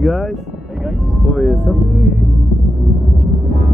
guys. Hai guys. Oh iya, sepi.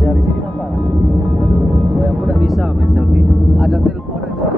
Dari sini apa? Aduh, aku udah bisa main selfie. Ada telepon aja.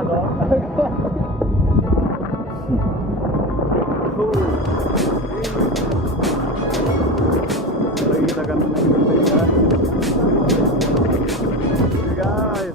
Halo. Lagi kita akan naik guys. Guys.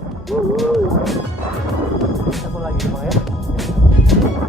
Aku lagi di mana ya?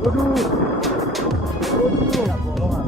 Waduh. Enggak bohong ah.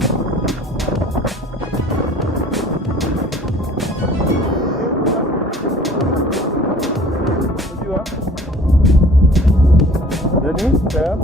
Jadi, saya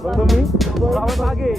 Bang Tommy. Selamat pagi.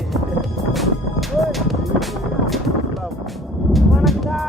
Mana kita?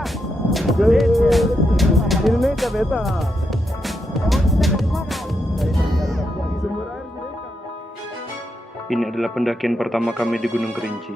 Indonesia beta. Ini adalah pendakian pertama kami di Gunung Kerinci.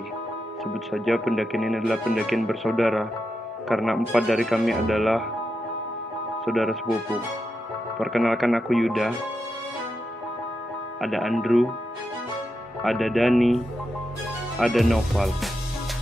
Sebut saja pendakian ini adalah pendakian bersaudara, karena 4 dari kami adalah saudara sepupu. Perkenalkan, aku Yuda, ada Andrew, ada Dani, ada Noval.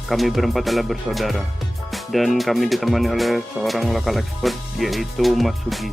Kami berempat adalah bersaudara, dan kami ditemani oleh seorang lokal expert, yaitu Mas Sugi.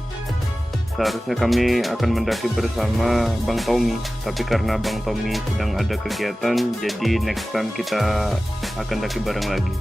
Seharusnya kami akan mendaki bersama Bang Tommy, tapi karena Bang Tommy sedang ada kegiatan, jadi next time kita akan daki bareng lagi.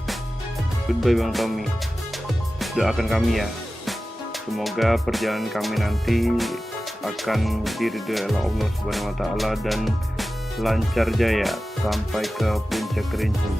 Goodbye Bang Tommy. Doakan kami ya. Semoga perjalanan kami nanti akan diridhoi oleh Allah Subhanahu wa taala dan lancar jaya sampai ke puncak Kerinci.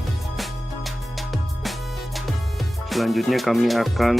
Selanjutnya kami akan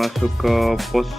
masuk ke pos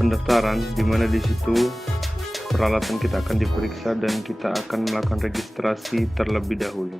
pendaftaran, di mana di situ peralatan kita akan diperiksa dan kita akan melakukan registrasi terlebih dahulu.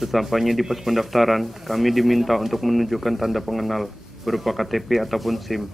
Sesampainya di pos pendaftaran, kami diminta untuk menunjukkan tanda pengenal berupa KTP ataupun SIM.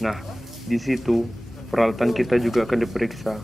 Nah, di situ peralatan kita juga akan diperiksa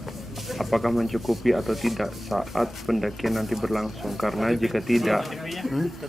apakah mencukupi atau tidak saat pendakian nanti berlangsung, karena jika tidak,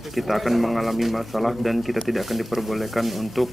kita akan mengalami masalah dan kita tidak akan diperbolehkan untuk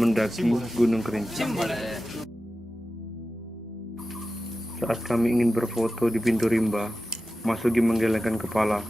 mendaki Gunung Kerinci. Saat kami ingin berfoto di pintu rimba, Mas Sugi menggelengkan kepala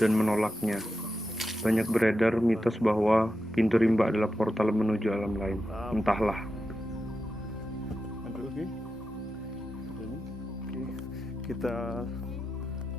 dan menolaknya. Banyak beredar mitos bahwa pintu rimba adalah portal menuju alam lain. Entahlah. Oke. Kita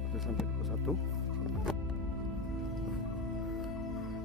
udah sampai di pos 1.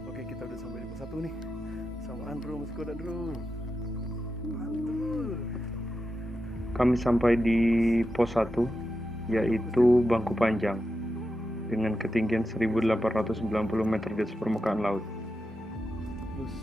Oke, kita udah sampai di pos 1 nih. Sama Andrew, Mas Koda Andrew. Kami sampai di pos 1, yaitu Bangku Panjang, dengan ketinggian 1890 meter di atas permukaan laut. Terus.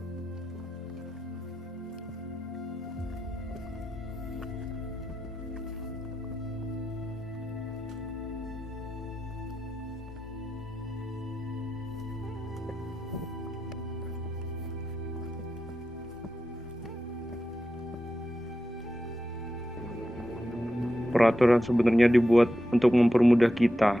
Peraturan sebenarnya dibuat untuk mempermudah kita,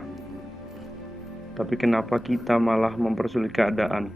tapi kenapa kita malah mempersulit keadaan?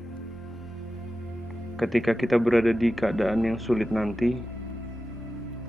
Ketika kita berada di keadaan yang sulit nanti,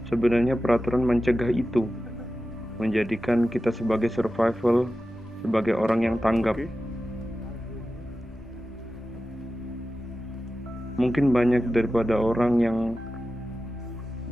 sebenarnya peraturan mencegah itu, menjadikan kita sebagai survival, sebagai orang yang tanggap. Mungkin banyak daripada orang yang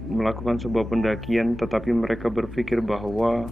melakukan sebuah pendakian, tetapi mereka berpikir bahwa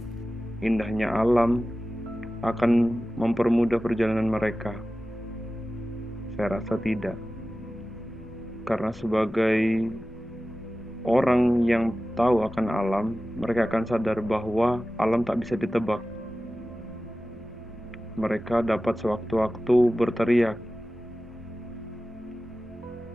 indahnya alam akan mempermudah perjalanan mereka. Saya rasa tidak, karena sebagai orang yang tahu akan alam, mereka akan sadar bahwa alam tak bisa ditebak. Mereka dapat sewaktu-waktu berteriak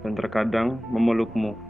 dan terkadang memelukmu.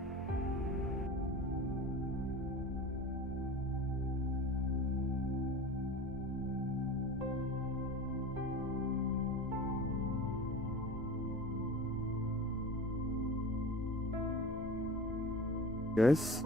Guys,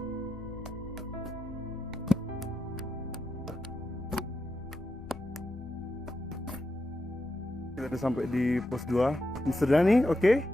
kita udah sampai di pos 2. Mr. Dani, oke?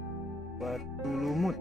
Batu Lumut.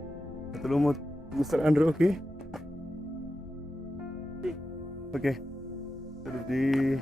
Batu Lumut. Mr. Andrew, oke? Oke, udah di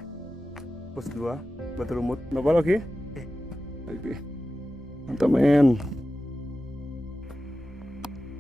pos 2 Batu Lumut. Nopal oke? Oke. Mantap men.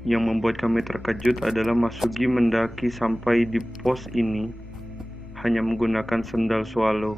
Yang membuat kami terkejut adalah Masugi mendaki sampai di pos ini hanya menggunakan sendal swallow.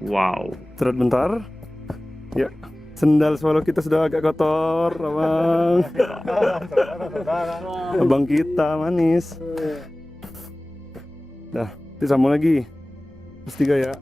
Wow. Terus bentar. Ya, sendal swallow kita sudah agak kotor, abang. Abang kita manis. Dah, disambung lagi. Pos 3 ya.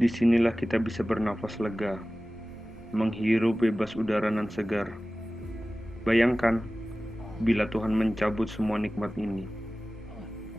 Disinilah kita bisa bernafas lega, menghirup bebas udara nan segar. Bayangkan, bila Tuhan mencabut semua nikmat ini,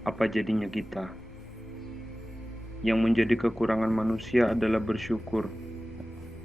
apa jadinya kita? Yang menjadi kekurangan manusia adalah bersyukur,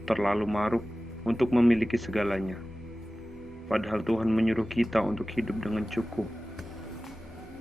terlalu maruk untuk memiliki segalanya. Padahal Tuhan menyuruh kita untuk hidup dengan cukup,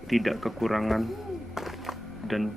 tidak kekurangan, dan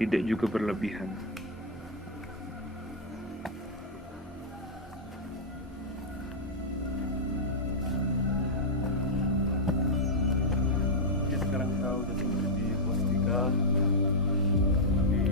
tidak juga berlebihan. Oke, sekarang kita udah sampai di pos 3 di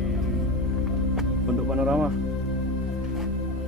Pondok Panorama.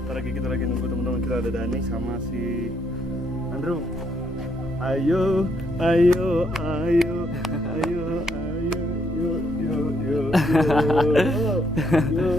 Ntar lagi kita lagi nunggu teman-teman kita, ada Dani sama si Andrew. Ayo, ayo, ayo, ayo, ayo, yuk, yuk, yuk, yuk.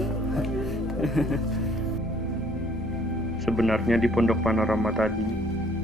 Sebenarnya di Pondok Panorama tadi,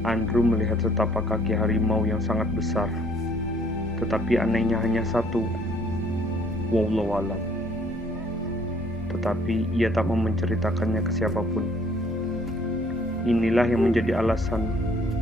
Andrew melihat setapak kaki harimau yang sangat besar. Tetapi anehnya hanya satu. Wallahualam. Tetapi ia tak mau menceritakannya ke siapapun. Inilah yang menjadi alasan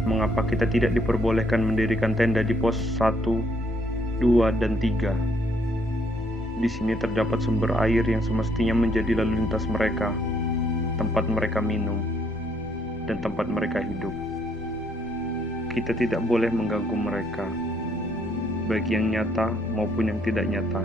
mengapa kita tidak diperbolehkan mendirikan tenda di pos 1, 2, dan 3. Di sini terdapat sumber air yang semestinya menjadi lalu lintas mereka, tempat mereka minum, dan tempat mereka hidup. Kita tidak boleh mengganggu mereka, baik yang nyata maupun yang tidak nyata.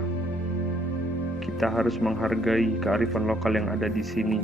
Kita harus menghargai kearifan lokal yang ada di sini.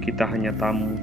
Kita hanya tamu,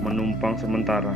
menumpang sementara.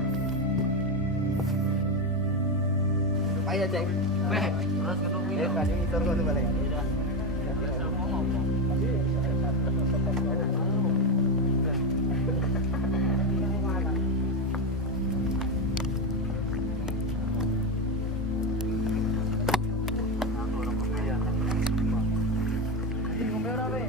Ayo cek. Terus gedung ini. Tadi motor gua balik.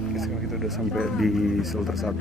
Oke, sekarang kita udah sampai di shelter 1.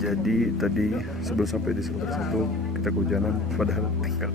Jadi tadi sebelum sampai di shelter 1 kita kehujanan, padahal tinggal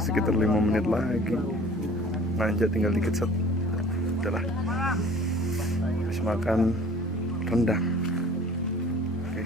sekitar 5 menit lagi. Nanjak tinggal dikit set. Udahlah. Habis makan rendang. Oke.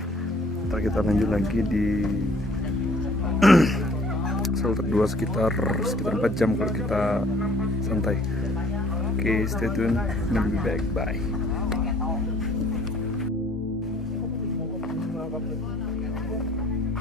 Ntar kita lanjut lagi di shelter 2 sekitar 4 jam kalau kita santai. Oke, stay tune. We'll be back. Bye.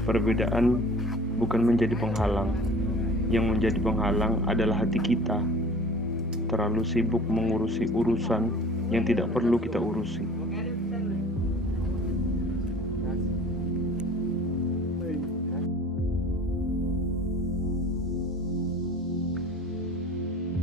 Perbedaan bukan menjadi penghalang. Yang menjadi penghalang adalah hati kita. Terlalu sibuk mengurusi urusan yang tidak perlu kita urusi.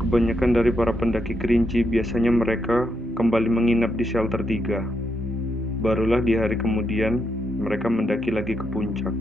Kebanyakan dari para pendaki Kerinci biasanya mereka kembali menginap di shelter 3. Barulah di hari kemudian mereka mendaki lagi ke puncak.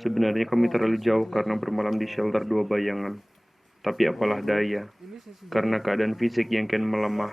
Sebenarnya kami terlalu jauh karena bermalam di shelter 2 bayangan. Tapi apalah daya, karena keadaan fisik yang kian melemah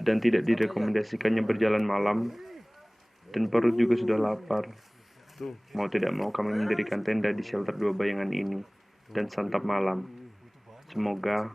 dan tidak direkomendasikannya berjalan malam, dan perut juga sudah lapar. Mau tidak mau kami mendirikan tenda di shelter 2 bayangan ini dan santap malam. Semoga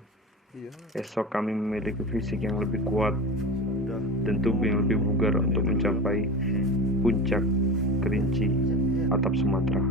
esok kami memiliki fisik yang lebih kuat dan tubuh yang lebih bugar untuk mencapai puncak Kerinci atap Sumatera.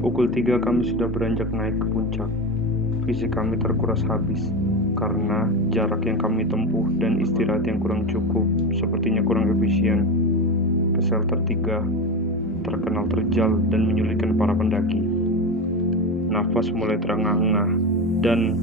Pukul 3 kami sudah beranjak naik ke puncak. Fisik kami terkuras habis karena jarak yang kami tempuh dan istirahat yang kurang cukup, sepertinya kurang efisien. Ke shelter 3 terkenal terjal dan menyulitkan para pendaki. Nafas mulai terengah-engah dan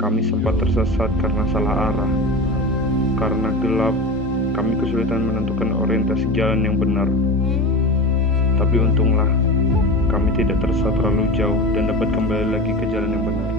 kami sempat tersesat karena salah arah. Karena gelap, kami kesulitan menentukan orientasi jalan yang benar. Tapi untunglah, kami tidak tersesat terlalu jauh dan dapat kembali lagi ke jalan yang benar.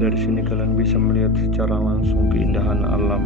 Dari sini kalian bisa melihat secara langsung keindahan alam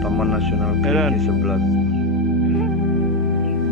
Taman Nasional Kerinci Seblat.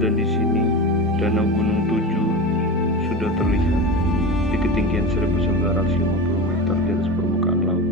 Dan di sini Danau Gunung Tujuh sudah terlihat di ketinggian 1950 meter di atas permukaan laut.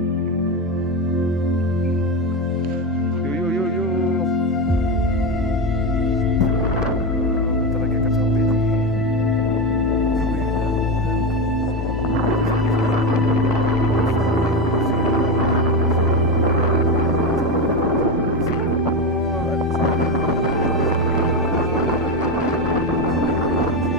Bentar lagi akan sampai di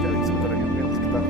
jalan sebentar lagi mungkin sekitar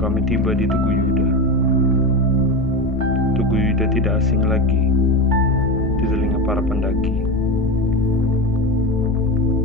Kami tiba di Tugu Yuda. Tugu Yuda tidak asing lagi di telinga para pendaki,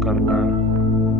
karena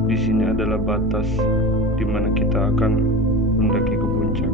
di sini adalah batas di mana kita akan mendaki ke puncak.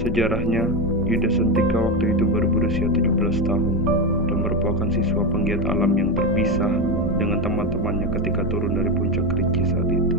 Sejarahnya, Yuda Sentika waktu itu baru berusia 17 tahun dan merupakan siswa penggiat alam yang terpisah dengan teman-temannya ketika turun dari puncak Kerinci saat itu.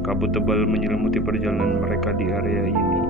Kabut tebal menyelimuti perjalanan mereka di area ini.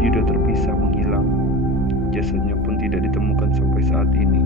Yuda terpisah menghilang. Jasadnya pun tidak ditemukan sampai saat ini.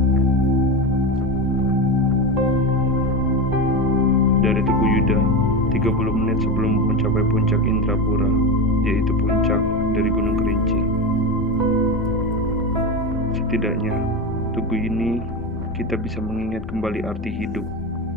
Dari Tugu Yuda, 30 menit sebelum mencapai puncak Indrapura, yaitu puncak dari Gunung Kerinci. Setidaknya, Tugu ini kita bisa mengingat kembali arti hidup,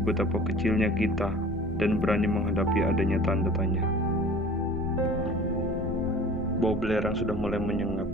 betapa kecilnya kita, dan berani menghadapi adanya tanda tanya. Bau belerang sudah mulai menyengat.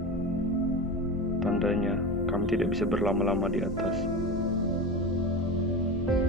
Tandanya kami tidak bisa berlama-lama di atas.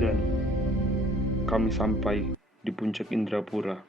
Dan kami sampai di puncak Indrapura,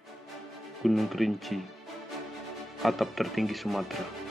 Gunung Kerinci, atap tertinggi Sumatera.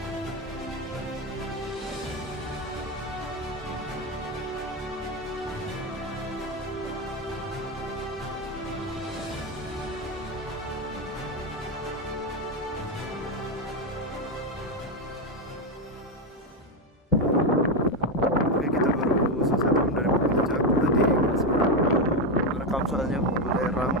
Soalnya belerang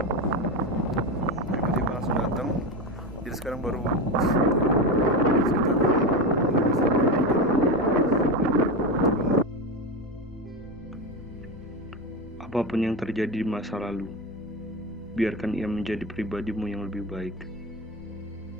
tiba-tiba langsung datang, jadi sekarang baru Apapun yang terjadi di masa lalu, biarkan ia menjadi pribadimu yang lebih baik.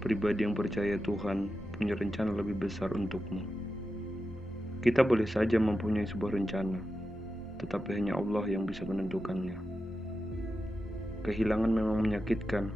Pribadi yang percaya Tuhan punya rencana lebih besar untukmu. Kita boleh saja mempunyai sebuah rencana, tetapi hanya Allah yang bisa menentukannya. Kehilangan memang menyakitkan,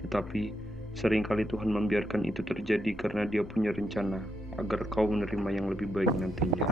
tetapi seringkali Tuhan membiarkan itu terjadi karena Dia punya rencana agar kau menerima yang lebih baik nantinya.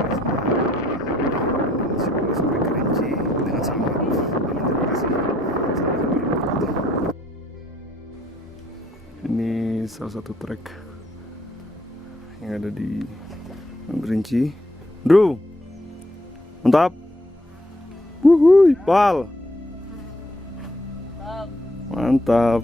Sampai Kerinci dengan selamat. Terima kasih. Ini salah satu trek yang ada di Kerinci. Bro, mantap. Wuhui, pal. Mantap.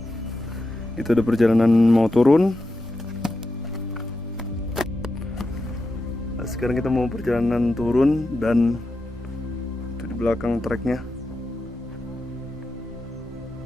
Itu ada perjalanan mau turun. Nah, sekarang kita mau perjalanan turun dan itu di belakang treknya.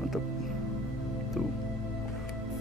Mantap. Tuh.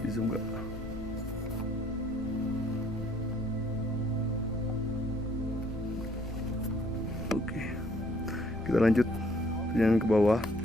Di zoom gak? Oke. Kita lanjut perjalanan ke bawah.